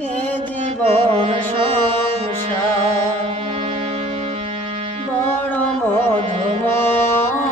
এ জীবন সংসার বড় মধুময়,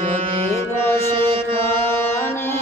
যদি গো সেখানে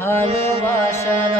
ভালোবাসার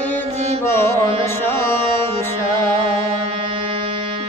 এ জীবন সংসার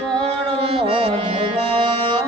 বড় মধুময়,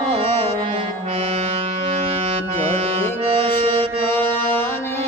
যদি গো সেখানে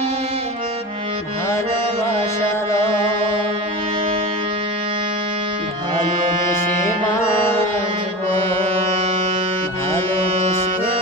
ভালোবাসার ভালোবেসে বাঁচব, ভালোবেসে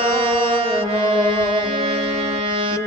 মরব,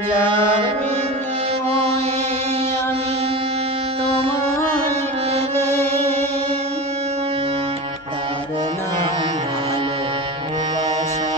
যার বিনিময়ে আমি তোমায় পেলে, তার নাম ভালোবাসা,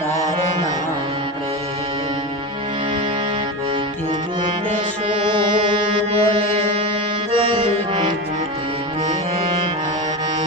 তার নাম প্রেম। পৃথিবীতে সুখ বলে যদি কিছু থেকে থাকে,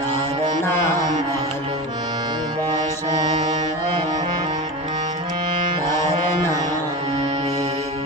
তার নাম ভালোবাসা, তার নাম প্রেম।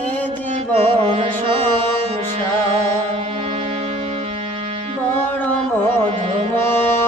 এ জীবন সংসার বড় মধুময়,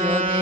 যদি